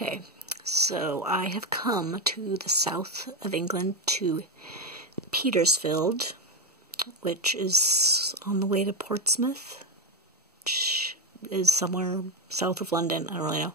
Okay, so I have come to the south of England, to Petersfield, which is on the way to Portsmouth, which is somewhere south of London. I don't really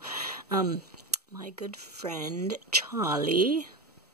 know. My good friend Charlie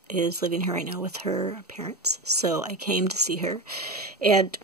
is living here right now with her parents, so I came to see her, and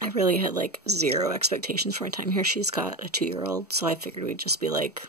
I really had like zero expectations for my time here. She's got a 2-year-old, so I figured we'd just be like,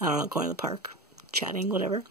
I don't know, going to the park, chatting, whatever.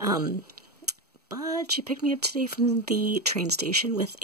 But she picked me up today from the train station with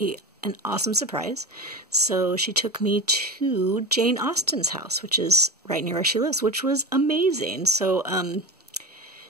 an awesome surprise. So she took me to Jane Austen's house, which is right near where she lives, which was amazing. So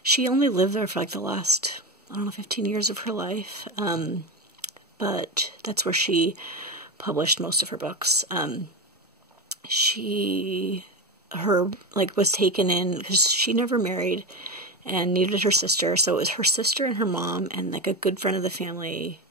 she only lived there for like the last, I don't know, 15 years of her life. But that's where she published most of her books. Was taken in because she never married and needed her sister, so it was her sister and her mom and like a good friend of the family,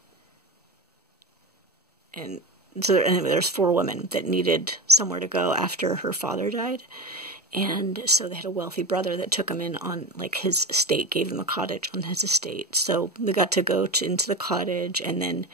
and so there's 4 women that needed somewhere to go after her father died, and so they had a wealthy brother that took them in on like his estate, gave them a cottage on his estate, so we got to go into the cottage, and then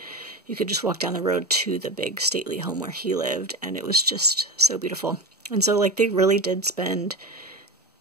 you could just walk down the road to the big stately home where he lived, and it was just so beautiful. And so, like, they really did spend,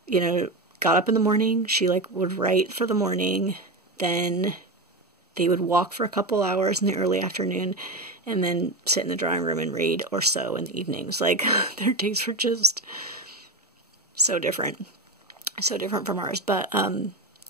you know, got up in the morning, she, like, would write for the morning, then they would walk for a couple hours in the early afternoon, and then sit in the drawing room and read or sew in the evenings. Like, their days were just so different from ours. But,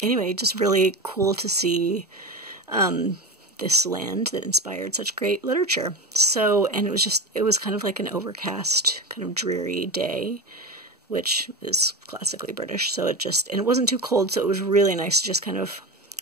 anyway, just really cool to see, this land that inspired such great literature. So, and it was kind of like an overcast, kind of dreary day, which is classically British. So and it wasn't too cold, so it was really nice to just kind of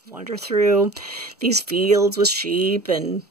wander through these fields with sheep and,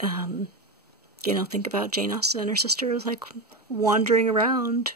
you know, think about Jane Austen and her sister was like wandering around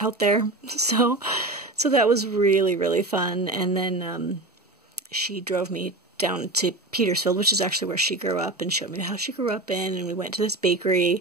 out there. So that was really, really fun. And then, she drove me down to Petersfield, which is actually where she grew up, and showed me the house she grew up in, and we went to this bakery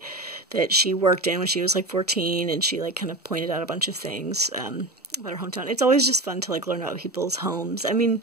that she worked in when she was like 14, and she like kind of pointed out a bunch of things about her hometown. It's always just fun to like learn about people's homes. I mean,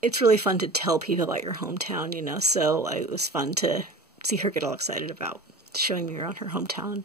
it's really fun to tell people about your hometown, you know, so it was fun to see her get all excited about showing me around her hometown.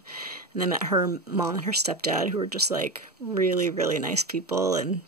And then met her mom and her stepdad, who were just like really, really nice people, and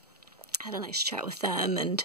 had a nice chat with them. And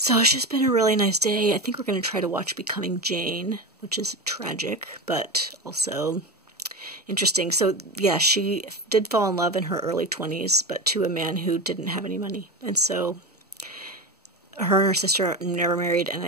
so it's just been a really nice day. I think we're going to try to watch Becoming Jane, which is tragic, but also interesting. So, yeah, she did fall in love in her early 20s, but to a man who didn't have any money. And so her and her sister never married, and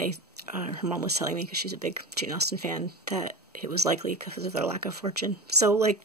her mom was telling me, because she's a big Jane Austen fan, that it was likely because of their lack of fortune. So, like,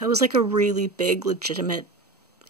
that was like a really big, legitimate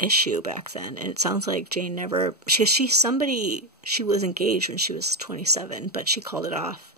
issue back then, and it sounds like Jane never, she was engaged when she was 27, but she called it off,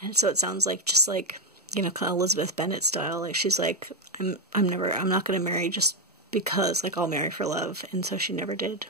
and so it sounds like, just like, you know, kind of Elizabeth Bennet style, like she's like, I'm not going to marry just because, like, I'll marry for love, and so she never did.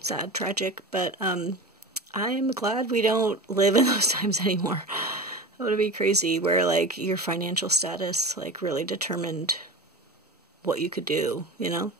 Sad, tragic, but I am glad we don't live in those times anymore. That would be crazy, where like your financial status like really determined what you could do, you know?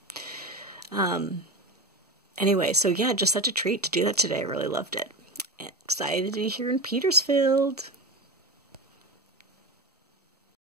Anyway, so yeah, just such a treat to do that today. I really loved it. Excited to be here in Petersfield.